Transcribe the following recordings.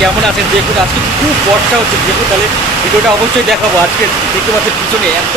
কেমন আছেন দেখুন, আজকে খুব বর্ষা হচ্ছে। দেখুন তাহলে ভিডিওটা অবশ্যই দেখাবো। আজকে দেখতে পাচ্ছেন পিছনে এত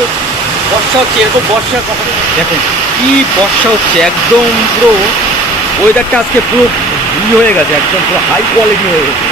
বর্ষা হচ্ছে, এরকম বর্ষা কখনো দেখুন কি বর্ষা হচ্ছে, একদম পুরো ওয়েদারটা আজকে পুরো হয়ে গেছে, একদম পুরো হাই কোয়ালিটি হয়ে গেছে।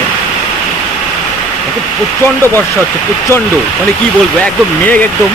এখন প্রচণ্ড বর্ষা হচ্ছে, প্রচণ্ড মানে কি বলবো, একদম মেঘ একদম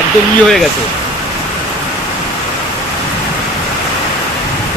একদম হয়ে গেছে।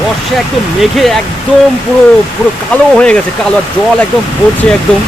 বর্ষা একদম মেঘে একদম পুরো পুরো কালো হয়ে গেছে, কালো, আর জল একদম পড়ছে, একদম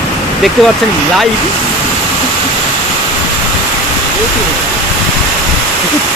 দেখতে পাচ্ছেন লাইভ।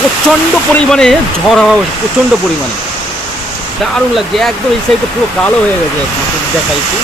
প্রচণ্ড পরিমাণে ঝড় হাওয়া, প্রচণ্ড পরিমাণে দারুণ লাগছে। একদম এই সাইডে পুরো কালো হয়ে গেছে, দেখাই একটু।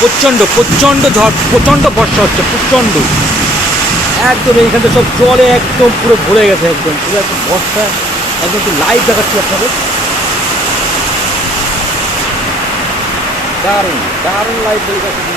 প্রচণ্ড প্রচণ্ড ঝড়, প্রচণ্ড বর্ষা হচ্ছে, প্রচণ্ড একদম এইখানটা সব জলে একদম পুরো ভরে গেছে, একদম পুরো একদম বর্ষা একদম একটু লাইভ দেখাচ্ছি আপনাদের। দারুণ দারুণ লাইভ দেখাচ্ছি।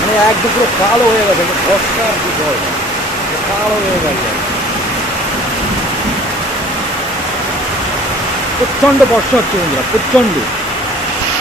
মানে একদম পুরো কালো হয়ে গেছে, বর্ষার কি জল কালো হয়ে গেছে। প্রচণ্ড বর্ষা হচ্ছে বন্ধুরা, প্রচণ্ড।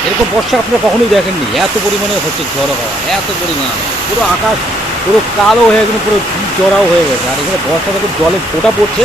এরকম বর্ষা আপনারা কখনোই দেখেননি, এত পরিমাণে হচ্ছে ঝড় হওয়া, এত পরিমাণ পুরো আকাশ পুরো কালো হয়ে গেছে, পুরো জড়াও হয়ে গেছে। আর এখানে বর্ষা থেকে জলে ফোঁটা পড়ছে,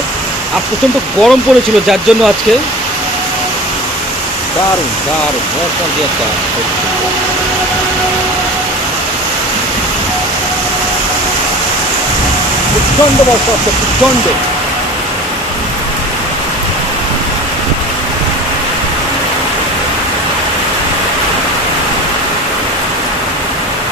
আর প্রচণ্ড গরম পড়েছিল, যার জন্য আজকে দারুণ দারুণ বর্ষা দিয়ে একটা প্রচণ্ড বর্ষা হচ্ছে, প্রচণ্ড।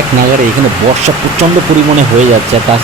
এক নাগারে এখানে বর্ষা প্রচণ্ড পরিমাণে হয়ে যাচ্ছে, তার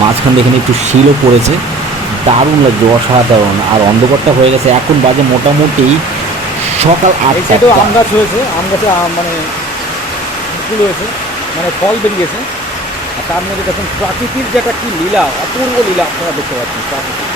মাঝখানে এখানে একটু শিলও পড়েছে, দারুণ লাগছে, অসাধারণ। আর অন্ধকারটা হয়ে গেছে, এখন বাজে মোটামুটি সকাল 8টা। আম গাছ হয়েছে, আম গাছে মানে ফুল হয়েছে, মানে ফল বেরিয়েছে। আর তার মধ্যে দেখুন প্রাকৃতিক যেটা কি লীলা, অপূর্ব লীলা আপনারা দেখতে পাচ্ছেন। প্রাকৃতিক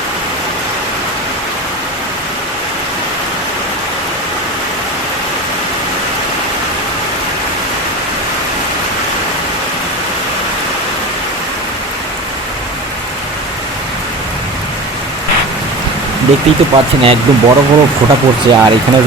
দেখতেই তো পাচ্ছেন একদম বড় বড় ফোঁটা পড়ছে, আর এখানে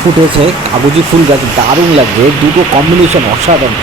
ফুটেছে কাগজি ফুল গাছ, দারুণ লাগছে। দুটো কম্বিনেশন অসাধারণ।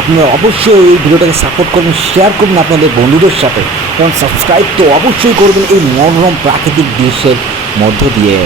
আপনারা অবশ্যই এই ভিডিওটাকে সাপোর্ট করবেন, শেয়ার করবেন আপনাদের বন্ধুদের সাথে, এবং সাবস্ক্রাইব তো অবশ্যই করবেন এই মনোরম প্রাকৃতিক দৃশ্যের মধ্য দিয়ে।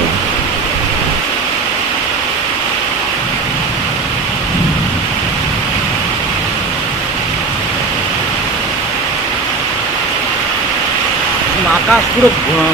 আকাশ পুরো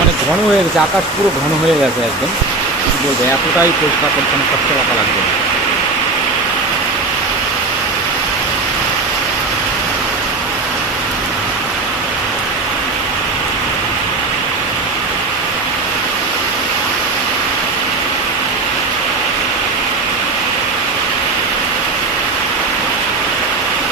মানে ঘন হয়ে গেছে, আকাশ পুরো ঘন হয়ে গেছে একদম। কি বলবো, এতটাই পরিষ্কার পরিচ্ছন্ন স্বচ্ছ রাখা লাগবে।